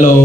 Hello.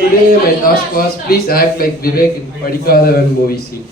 Today my task was please act like Vivek in Padikadavan movie scene.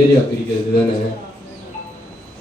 Area பிரிக்கிறது தானே.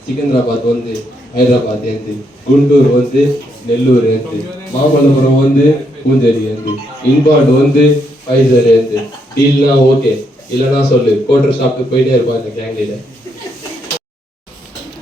சிக்கந்தராபாத் வந்து ஹைதராபாத் ஏந்து, குண்டூர் வந்து நெல்லூர் ஏந்து, மாமல்லபுரம் வந்து பூஞ்சேரி ஏந்து, இன்பாண்ட் வந்து பைசர் ஏந்து. டீல்னா ஓகே, இல்லைன்னா சொல்லு. கோட்டர் ஷாப்புக்கு போயிட்டே இருப்பா இந்த கேண்டில.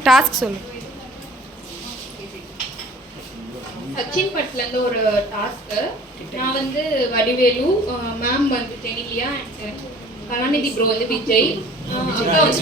டாஸ்க் சொல்லு. சச்சின் பட்லேருந்து ஒரு டாஸ்க்கு. நான் வந்து வடிவேலு, மேம் வந்து ஜெனிலியா அண்ட் கலாநிதி ப்ரோ வந்து விஜய், அக்கா வந்து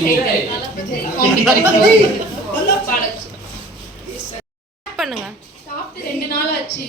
பண்ணுங்க. சாப்பிட்டு 2 நாள் ஆச்சு.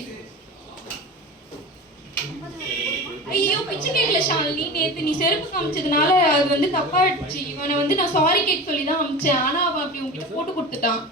ஐயோ பிச்சை கேட்கல ஷாலினி, நேற்று நீ செருப்பு காமிச்சதுனால அது வந்து தப்பாயிடுச்சு. இவனை வந்து நான் சாரி கேட்க சொல்லி தான் அமிச்சேன். ஆனால் அவன் அப்படி உங்ககிட்ட போட்டு கொடுத்துட்டான்.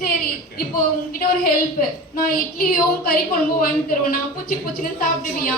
சரி, இப்போ உங்ககிட்ட ஒரு ஹெல்ப். நான் இட்லியும் கறி குழம்பும் வாங்கி தருவேன். நான் பூச்சின்னு சாப்பிடுவியா?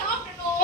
சாப்பிடணும்.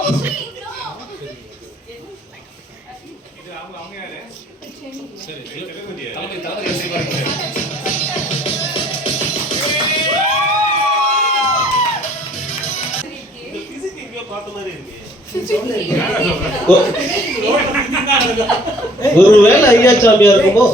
ஒருவேளை ஐயாச்சாமியா இருக்குமோ?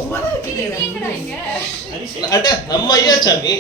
அட நம்ம ஐயாச்சாமி,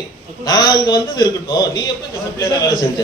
நான் அங்க வந்தது இருக்கட்டும். நீ எப்ப இந்த சப்ளையரா வேலை செஞ்ச?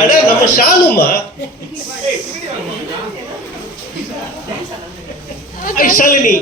அட நம்ம ஷாலுமா. ஷாலினி,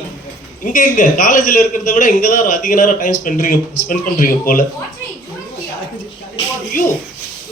இங்க எங்க காலேஜ்ல இருக்கிறத விட இங்கதான் அதிக நேரம் டைம் ஸ்பெண்ட் பண்றீங்க போல. ஐயோ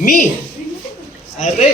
மீ, அரே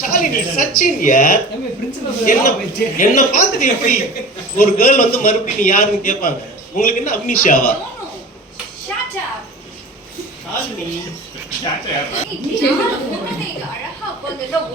ஷாலினி, சச்சின் யார். என்ன பார்த்துட்டு எப்படி ஒரு கேர்ள் வந்து மறுபடியும் நீ யாருன்னு கேட்பாங்க? உங்களுக்கு என்ன அம்னிஷாவா?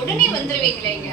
உடனே வந்துருவீங்களேங்க.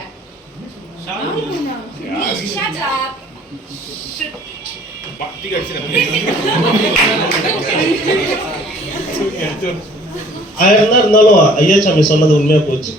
இருந்தாலும் ஐயாச்சாமி சொன்னது உண்மையா போச்சு.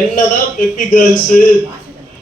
என்னதான் பெப்பி கேர்ள்ஸ்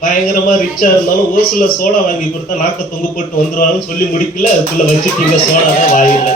பயங்கரமா ரிச்சா இருந்தாலும் ஒரு சில சோடா வாங்கி கொடுத்தா நாக்க தொங்க போட்டு வந்துருவாங்கன்னு சொல்லி முடிக்கல. அதுக்குள்ள வச்சுட்டீங்க சோடா தான் வாயில.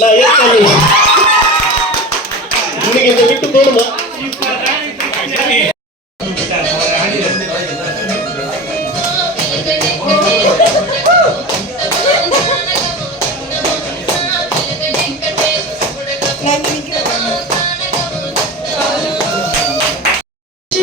நான் ஐயாச்சாமி இன்னைக்கு இந்த விட்டு போகணுமா?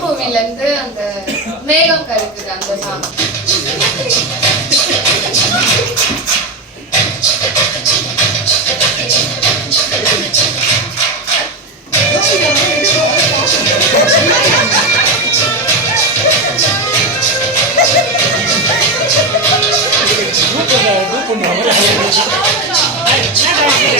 மூவிலேருந்து அந்த மேகம் கருக்குது அந்த song.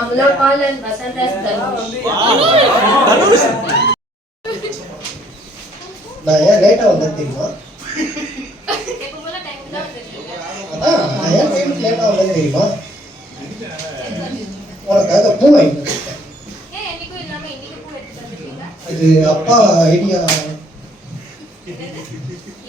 Amlapal and Vasant as Dhanush. நான் ஏன் லேட்டா வந்தேன் தெரியுமா? அதான் நான் ஏன் டைமுக்கு லேட்டா வந்தேன் தெரியுமா? உனக்காக பூ வாங்கிட்டு வந்தேன். இது அப்பா ஐடியா.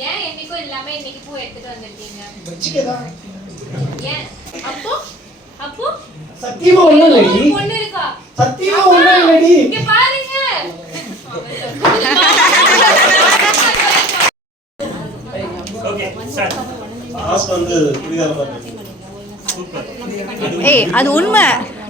ஏன் என்னைக்கும் இல்லாம இன்னைக்கு பூ எடுத்துட்டு வந்திருக்கீங்க? வச்சுக்கதான். ஏன் அப்போ அப்போ சத்தியமா ஒண்ணும் இல்லடி. பொண்ணு இருக்கா? சத்தியமா ஒண்ணும் இல்லடி. இங்க பாருங்க. டாஸ்க் வந்து புரியாத மாதிரி. ஏய், அது உண்மை.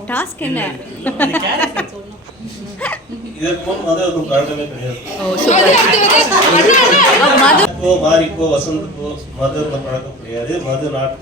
டாஸ்க் என்ன? இதற்கு மதம் பழக்கமே கிடையாது. மதுக்கோ மாரிக்கோ வசந்துக்கோ மதம் பழக்கம் கிடையாது. மது நாட்டு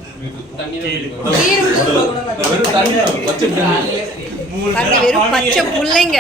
வெறும் பச்சை புள்ளைங்க.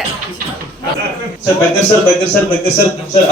Sir, beggar sir,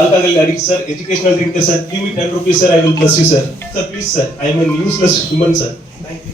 alcohol addict sir, educational drinker sir, give me 10 rupees sir, I will bless you sir. Sir, please sir, I am a useless human sir. Thank you.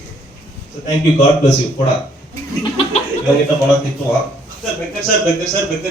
Sir, thank you, God bless you. Poda. இவங்கிட்ட போனா திட்டுவான். Sir, beggar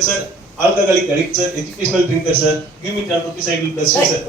sir, alcoholic addict sir, educational drinker sir, give me 10 rupees, I will bless you sir.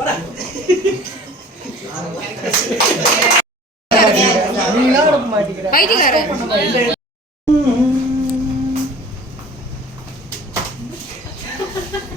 பைத்தியக்காரன்.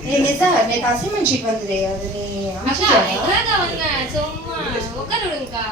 நீங்க நிசா நேத்து assignment sheet வந்ததே அது நீ அக்கா அனுப்பிச்சியா எங்கக்கா வந்தேன் சும்மா உட்கார விடுங்கக்கா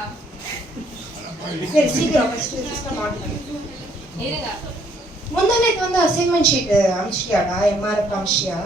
சரி சீக்கிரம் ஃபர்ஸ்ட் சிஸ்டம் ஆன் பண்ணு இருங்க முந்தா நேத்து வந்து அசைன்மெண்ட் ஷீட் அனுப்பிச்சியாடா எம்ஆர்எஃப் அனுப்பிச்சியா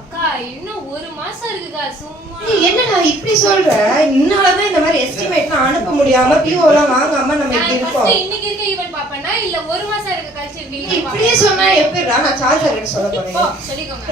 அக்கா இன்னும் 1 மாசம் இருக்குக்கா சும்மா நீ என்னடா இப்படி சொல்ற இன்னாலதான் இந்த மாதிரி எஸ்டிமேட்லாம் அனுப்ப முடியாம பிஓலாம் வாங்காம நம்ம இப்படி நான் இருக்கோம் ஃபர்ஸ்ட் இன்னைக்கு இருக்க ஈவென்ட் பாப்பேனா இல்ல 1 மாசம் இருக்க கல்ச்சர் நீ வீக் இப்படியே சொன்னா எப்படிடா நான் சார்ஜர் எடுக்க சொல்ல போறேன் சொல்லிக்கோங்க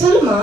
சொல்லுமா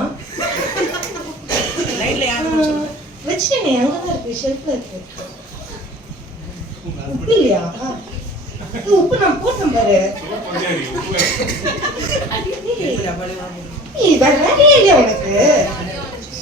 வச்சுட்டேங்க அங்கதான் இருக்கு ஷெல்ஃப்ல இருக்கு உப்பு இல்லையா உப்பு நான் போட்டேன் பாரு நீ வேற வேலையே இல்லையா உனக்கு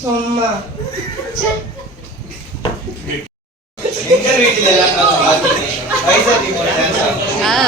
சும்மா ச்சே.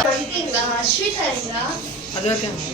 வந்துட்டீங்களா? அஸ்விதா இருக்கா?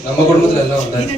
நம்ம குடும்பத்துல எல்லாம் வந்தாச்சு.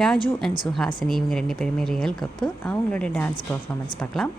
ஷாஜு அண்ட் சுஹாசினி இவங்க 2 பேருமே ரியல் கப்பு. அவங்களோட டான்ஸ் பர்ஃபார்மன்ஸ் பார்க்கலாம்.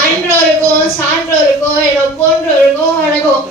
ஆன்றோருக்கும் சான்றோருக்கும் என்னை போன்றோருக்கும் வணக்கம்.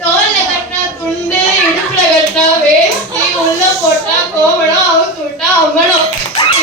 தோல்ல கட்டினா துண்டு, இடுப்புல கட்டினா வேஷ்டி, உள்ள போட்டா கோவணம், அவுத்து விட்டா அம்மனம்.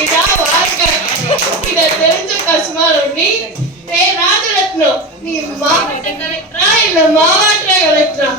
இதான் வாழ்க்கை. இதை தெரிஞ்ச கஸ்மாலி ராஜரத்னம். நீ மாவட்ட கலெக்டரா இல்ல மாவட்ட கலெக்டரா?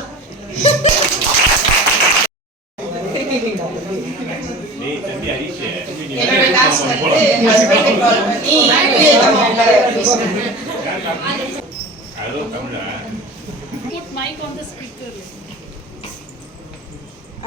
என்னோட டாஸ்க் வந்து ஹஸ்பண்ட் கால் பண்ணி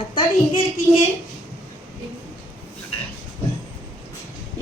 அத்தாடி எங்க இருக்கீங்க?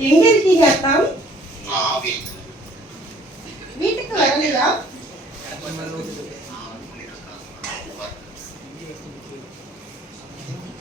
எங்க இருக்கீங்க அத்தா? வீட்டுக்கு வரலையா?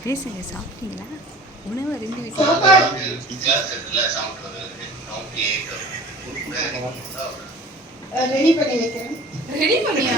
பேசுங்க. சாப்பிட்டீங்களா? உணவு அருந்து ரெடி பண்ணி வைக்கிறேன். ரெடி பண்ணியா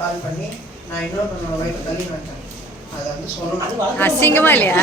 கால் பண்ணி நான் இன்னொரு ஒய்ஃப் தள்ளி மாட்டேன் அதை வந்து சொல்லணும். அசிங்கமா இல்லையா?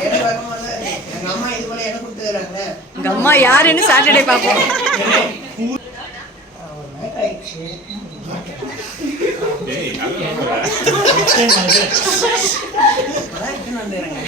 எனக்கு வரும்போது எங்க அம்மா இது போல எனக்கு கொடுத்துறாங்க. உங்க அம்மா யாருன்னு சாட்டர்டே பார்ப்போம். ஒரு நைட் ஆயிடுச்சு. அதான் எடுத்துன்னு வந்துடுறேங்க.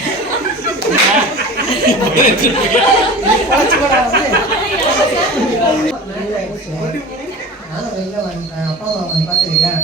நானும் வெளில வந்துட்டேன். அப்பா அம்மா வந்து பார்த்துருக்கேன்.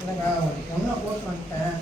இல்லைங்க ஒரு பொண்ணை போட்டு வந்துட்டேன்.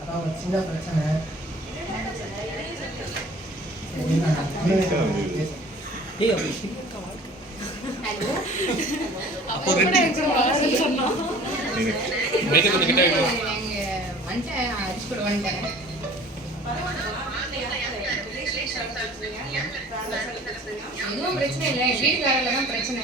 அதான் ஒரு சின்ன பிரச்சனை. சரி நான் எதுவும் பிரச்சனை இல்லை. வீட்டுக்காரர்ல தான் பிரச்சனை.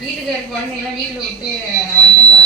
வீட்டுக்கார குழந்தைங்களாம் வீட்டுல விட்டு நான் வந்துட்டேன்.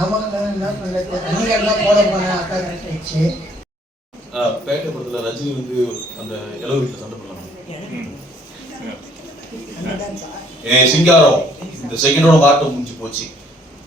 ஆமாங்க என்ன பண்ணுறது? நீங்க எல்லாம் போட போனேன். அக்கா கரெக்ட் ஆயிடுச்சு. பேட்டை படத்துல ரஜினி வந்து அந்த இளவு வீட்டுல சண்டை பண்ணலாம். சிங்காரம் இந்த செகண்டோட மாட்டம் முடிஞ்சு போச்சு.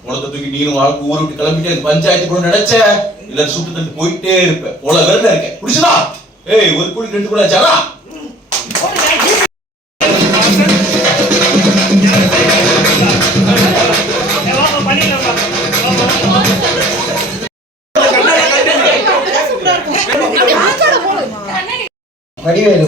உனக்கு தூக்கி நீனும் வாழ்க்கை ஊரை விட்டு கிளம்பிட்டு பஞ்சாயத்து கூட நினைச்ச இல்ல சுட்டு தட்டு போயிட்டே இருப்ப. உலக வேலை இருக்க புடிச்சதா? ஒரு கோடி 2 கோடி ஆச்சாரா?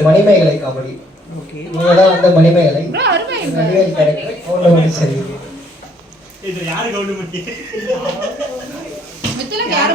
மணிமேகலை காமெடி. இவங்க தான் வந்து மணிமேகலை. வடிவேல் கேரக்டர் கவுண்டமணி சரி. இது யாரு கவுண்டமணி? மித்தலுக்கு யாரு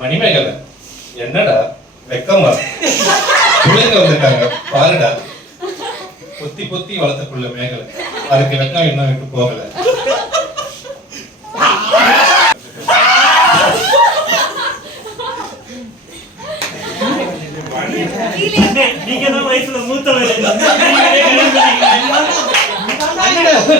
மணிமேகலை என்னடா வெக்கமா பிள்ளைங்க வந்துட்டாங்க பாருடா. பொத்தி பொத்தி வளர்த்தக்குள்ள மேகலை அதுக்கு வெக்கம் இன்னும் விட்டு போகல. நீங்க தான் வயசுல மூத்தவர்.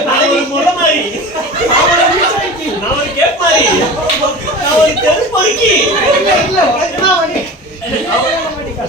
நான் ஒரு முறை மாதிரி நான் ஒரு கேப் மாதிரி நான் ஒரு தெரு பொறுக்கி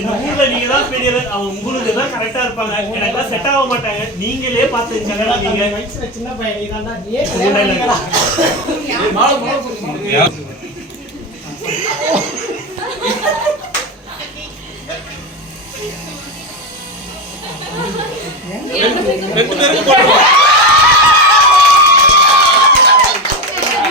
இந்த ஊர்ல நீங்க தான் பெரிய அவங்க உங்களுக்கு தான் கரெக்டா இருப்பாங்க. எனக்கு செட் ஆக மாட்டாங்க. நீங்களே பார்த்து நீங்க சின்ன பையன் நீதான்டா.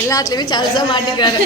எல்லாத்துலயுமே சார்ல்ஸா மாட்டிக்கிறாரு.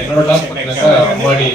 என்னோட டாஸ்க் பண்ணீங்கன்னாக்கா அம்மாடி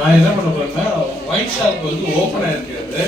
நான் என்ன பண்ண போறேன்னா ஒயிட் ஷாப் வந்து ஓபன் ஆயிருக்கிறது.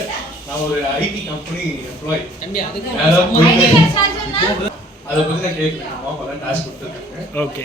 நான் ஒரு ஐடி கம்பெனி எம்ப்ளாயி. அதை பத்தி நான் கேட்கிறேன். மாமா டாஸ்க் கொடுத்துருக்காங்க. ஓகே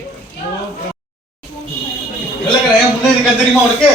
இல்லைங்க முன்னாடி தெரியுமா உனக்கு?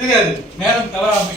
தெரியாது. நேரம் தவறாமை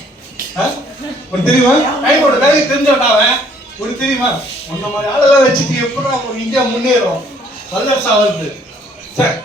உனக்கு தெரியுமா? டைமோட வேலையை தெரிஞ்சவன் உனக்கு தெரியுமா? உன்ன மாதிரி ஆளெல்லாம் வச்சுட்டு எப்படி இந்தியா முன்னேறும்? வல்லரசு ஆகுது. சார்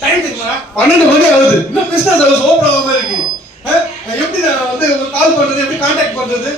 டைம் தெரியுமா? 12 மணி ஆகுது. இன்னும் பிசினஸ் ஹவுஸ் ஓபன் ஆகாம இருக்கு. எப்படி நான் வந்து கால் பண்றது, எப்படி கான்டாக்ட் பண்றது?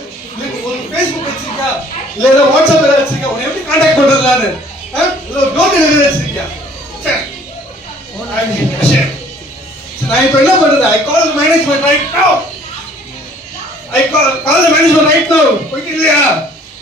ஒரு Facebook வச்சிருக்கா இல்ல வாட்ஸ்அப் ஏதாவது வச்சிருக்கா? உன்னை எப்படி கான்டாக்ட் பண்றது? நானு இல்ல டோர் டெலிவரி வச்சிருக்கா? நான் இப்ப என்ன பண்றது? I call the management right now. Call the management right now. போயிட்டு இல்லையா?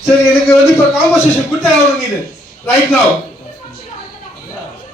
சரி எனக்கு வந்து இப்ப காம்பன்சேஷன் கொடுத்தே ஆகணும் நீ right now.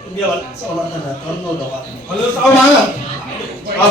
இந்தியா சொல்லலாம் தரணும்டா. ஹலோ சாமா.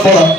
போலாம்.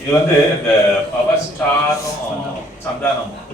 இது வந்து இந்த பவர் ஸ்டாரும் சந்தானமும்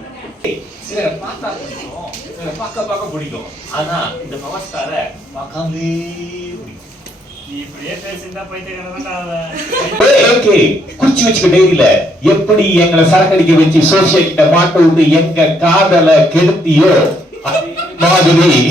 சில பார்த்தா பிடிக்கும், சில பார்க்க பிடிக்கும். ஆனா இந்த பவர் ஸ்டாரை பார்க்காமலே பிடிக்கும். நீ இப்படியே பேசினா ஓகே குச்சி வச்சுக்க டெய்லியில எப்படி எங்களை சரக்கடிக்க வச்சு சோசியல் கிட்ட மாட்ட விட்டு எங்க காதலை கெடுத்தியோ மாதிரி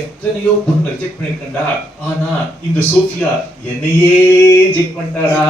எத்தனையோ பொண்ணு ரிஜெக்ட் பண்ணிருக்கா. ஆனா இந்த சோஃபியா என்னையே ரிஜெக்ட் பண்ணிட்டாடா.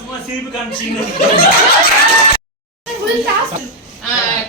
சும்மா சிரிப்பு காமிச்சீங்க.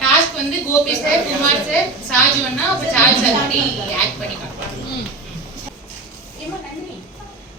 டாஸ்க் வந்து கோபி சார், குமார் சார், சாஜு அண்ணா, அப்ப சார்ஜ் சார் அப்படி ஆக்ட் பண்ணி காட்டுவாங்க. ஏமா நந்தினி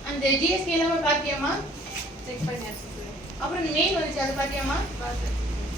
அந்த ஜிஎஸ்டி எல்லாம் பாத்தியாமா? செக் பண்ணியாச்சு. அப்புறம் மெயில் வந்துச்சு அது பாத்தியாமா?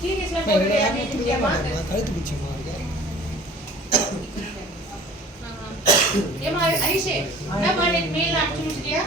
சீரியஸ்ல போடுறே அப்படியே செஞ்சியாமா? கழுத்து பிடிச்சமா இருக்கு. ஏமா ஹரிஷே என்ன பண்ணே மெயில் அனுப்பிச்சிட்டியா?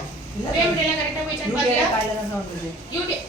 பேமெண்ட் எல்லாம் கரெக்ட்டா போயிடுச்சு பாத்தியா? காலையில தான் வந்தது.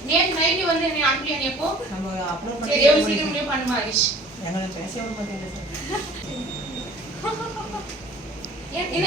நேத்து நைட் வந்து என்ன அனுப்பியா நீ எப்போ? நம்ம அப்லோட் பண்ணி சரி எவ்வளவு சீக்கிரம் முடிய பண்ணுமா ஹரிஷ்? எங்கள பேசவே மாட்டேங்க சார்.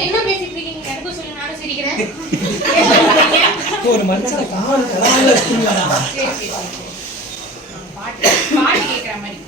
என்ன பேசிட்டு இருக்கீங்க? எனக்கு சொல்லுங்க நானும் சிரிக்கிறேன். ஒரு மனுஷன கால் கலவால வச்சிருக்கீங்களா? சரி சரி. பாட்டு கேக்குற மாதிரி.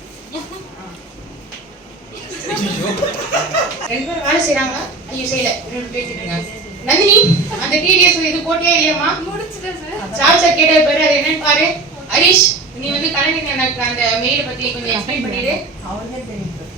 ரெண்டு பேரும் வேலை செய்றாங்க. ஐயோ செய்யல. ரெண்டு பேசிட்டு இருக்காங்க. நந்தினி அந்த டிடிஎஸ் இது போட்டியா இல்லையாமா? முடிச்சிட்டேன் சார். சார் சார் கேட்ட பாரு அது என்னன்னு பாரு. ஹரிஷ் நீ வந்து கலைஞர் எனக்கு அந்த மெயில் பத்தி கொஞ்சம் எக்ஸ்பிளைன் பண்ணிடு. அவளுக்கே தெரியும் சார்.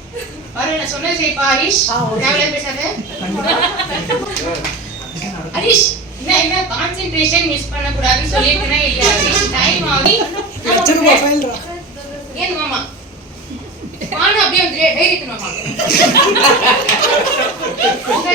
பாரு நான் சொன்னது செய்ப்பா ஹரிஷ். தேவையில்ல பேசாத. ஹரிஷ் என்ன கான்சென்ட்ரேஷன் மிஸ் பண்ண கூடாதுன்னு சொல்லிட்டேனா இல்லையா டைம் ஆகி ஏன் மாமா ஆனா அப்படியே வந்து டைரக்ட் மாமா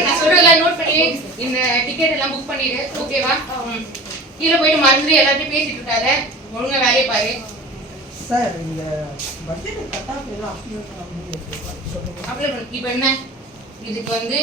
நான் சொல்றதெல்லாம் நோட் பண்ணி இந்த டிக்கெட் எல்லாம் புக் பண்ணிடு ஓகேவா கீழே போயிட்டு மறந்துட்டு எல்லாத்தையும் பேசிட்டு இருக்காத ஒழுங்கா வேலையை பாரு சார் இந்த பட்ஜெட் கட் ஆஃப் எல்லாம் அப்ளை பண்ணு இப்போ என்ன இதுக்கு வந்து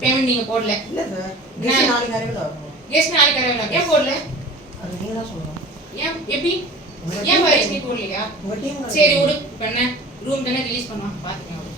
பேமெண்ட் நீங்க போடல இல்ல சார் கெஸ்ட் நாளைக்கு அரைவல் ஆகும் கெஸ்ட் நாளைக்கு அரைவல் ஏன் போடல அது நீங்க தான் சொல்லணும் ஏன் எப்படி ஏன் வைஸ் நீ போடலையா உங்க டீம் சரி விடு பண்ண ரூம் தானே ரிலீஸ் பண்ணுவாங்க பாத்துக்கோங்க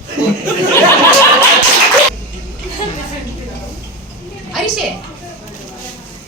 ஹரிஷே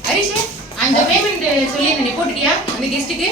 ஹரிஷே அந்த பேமெண்ட் சொல்லி நீ போட்டுட்டியா அந்த கெஸ்ட்டுக்கு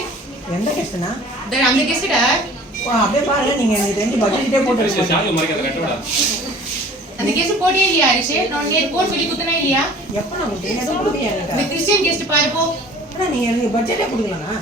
எந்த கெஸ்ட்னா அந்த கெஸ்ட்டா அப்படியே பாருங்க நீங்க எனக்கு ரெண்டு பட்ஜெட்டே போட்டு அந்த கெஸ்ட் போட்டே இல்லையா ஹரிஷே நான் நேத்து போன் சொல்லி குத்துனா இல்லையா எப்ப நமக்கு ஏதோ கொடுத்தீங்க எனக்கு இந்த கிறிஸ்டியன் கெஸ்ட் பாரு போ ஆனா நீங்க எனக்கு பட்ஜெட்டே கொடுக்கலனா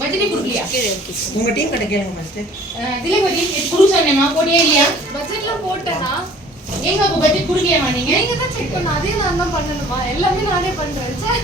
பட்ஜெட்டே கொடுக்கலையா உங்க டீம் கிட்ட கேளுங்க ஃபர்ஸ்ட் திலகவதி குரு சொன்னேமா போட்டே இல்லையா பட்ஜெட்ல போட்டேனா எங்க அப்ப பட்ஜெட் குடுக்கலையாமா நீங்க நீங்க தான் செக் பண்ண அதே நான் தான் பண்ணணுமா எல்லாமே நானே பண்றேன் சார்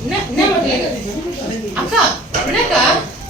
என்ன அக்கா என்னக்கா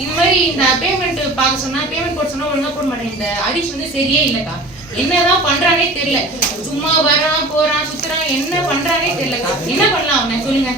இந்த மாதிரி இந்த பேமெண்ட் பார்க்க சொன்னா பேமெண்ட் போட சொன்னா ஒழுங்கா போட மாட்டேன் இந்த ஹரிஷ் வந்து சரியே இல்லக்கா என்னதான் பண்றானே தெரியல சும்மா வரான் போறான் சுத்துறான் என்ன பண்றானே தெரியலக்கா என்ன பண்ணலாம் அவனை சொல்லுங்க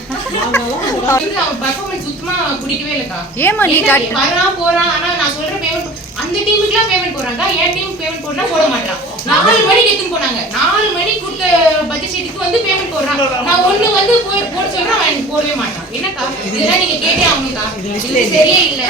அவன் பர்ஃபார்மன்ஸ் சுத்தமா பிடிக்கவே இல்லக்கா ஏமா நீ வரான் போறான் ஆனா நான் சொல்ற பேமெண்ட் அந்த டீமுக்குலாம் பேமெண்ட் போடுறாங்க என் டீம் பேமெண்ட் போடுறா போட மாட்டான் 4 மணிக்கு எடுத்துன்னு போனாங்க 4 மணிக்கு கொடுத்த பட்ஜெட் ஷீட்டுக்கு வந்து பேமெண்ட் போடுறான் நான் ஒண்ணு வந்து போட சொல்றேன் அவன் எனக்கு போடவே மாட்டான் என்னக்கா இதெல்லாம் நீங்க கேட்டே ஆகணும்க்கா இது சரியே இல்ல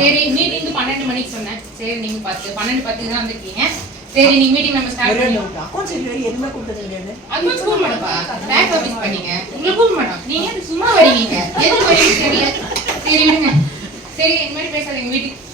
சரி மீட்டிங் 12 மணிக்கு சொன்னேன் சரி நீங்க 12:10 தான் வந்திருக்கீங்க சரி நீங்க மீட்டிங் நம்ம ஸ்டார்ட் பண்ணலாம் அக்கவுண்ட்ஸ் இல்ல எதுமே கொடுத்தது இல்லையா அட்வான்ஸ் கூப்பிட மாட்டப்பா பேக் ஆபீஸ் பண்ணீங்க உங்களை கூப்பிட மாட்டோம் நீங்க சும்மா வரீங்க எதுக்கு வரீங்க தெரியல சரி விடுங்க சரி இந்த மாதிரி பேசாதீங்க வீட்டுக்கு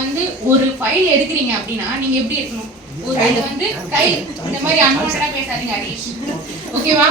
வந்து ஒரு ஃபைல் எடுக்கிறீங்க அப்படின்னா நீங்க எப்படி எடுக்கணும் ஒரு அது வந்து கை இந்த மாதிரி அன்வான்டா பேசாதீங்க ஹரிஷ் ஓகேவா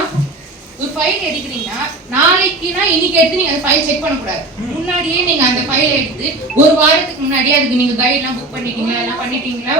ஒரு ஃபைல் எடுக்கிறீங்கன்னா நாளைக்குனா இன்னைக்கு எடுத்து நீங்க அந்த ஃபைல் செக் பண்ண கூடாது முன்னாடியே நீங்க அந்த ஃபைலை எடுத்து ஒரு வாரத்துக்கு முன்னாடியே அதுக்கு நீங்க கைட்லாம் புக் பண்ணிட்டீங்களா எல்லாம் பண்ணிட்டீங்களா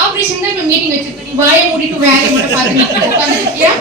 ஆபரேஷன் தான் இப்ப மீட்டிங் வச்சிருக்கு நீ வாயை மூடிட்டு வேலையை மட்டும் பாத்துட்டு உட்கார்ந்திருக்கியா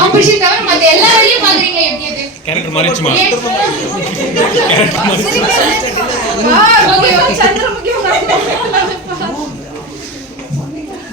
ஆபரேஷன் தவிர மத்த எல்லா வேலையும் பாக்குறீங்க எப்படி அது கேரக்டர் மாறிடுச்சுமா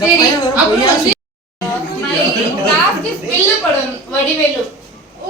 சரி அப்புறம் வந்து கிராஃப்ட் ஸ்பில் படம் வடிவேலு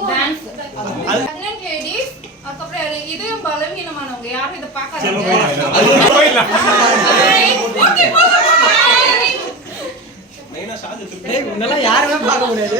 டான்ஸ் பிரெக்னன்ட் லேடிஸ் அதுக்கப்புறம் இதயம் பலவீனமானவங்க யாரும் இதை பார்க்காதீங்க உன்னெல்லாம் யாருமே பார்க்க முடியாது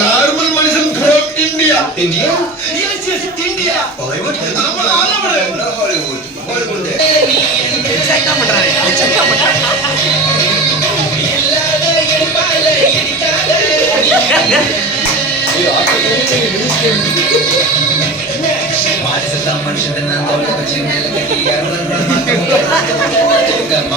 நார்மல் மனுஷன் India India India Hollywood Hollywood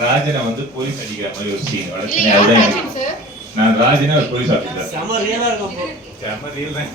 ராஜனை வந்து போலீஸ் அடிக்கிற மாதிரி ஒரு சீன் வளர்ச்சினே அதுதான் எனக்கு. நான் ராஜனே ஒரு போலீஸ் ஆஃபீஸர் செம ரியலா இருக்கும் செம ரியல் தான்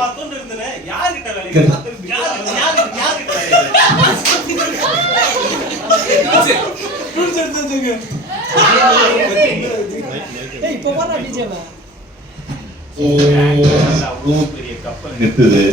மத்தொன்று இருந்தனே யார்கிட்ட வேலைக்கு யார்கிட்ட இப்போ வர டிஜேவா அவ்வளோ பெரிய கப்பல் நிறுத்துது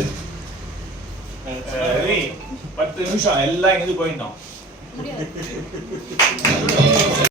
10 நிமிஷம் எல்லாம் எங்க போயிட்டோம்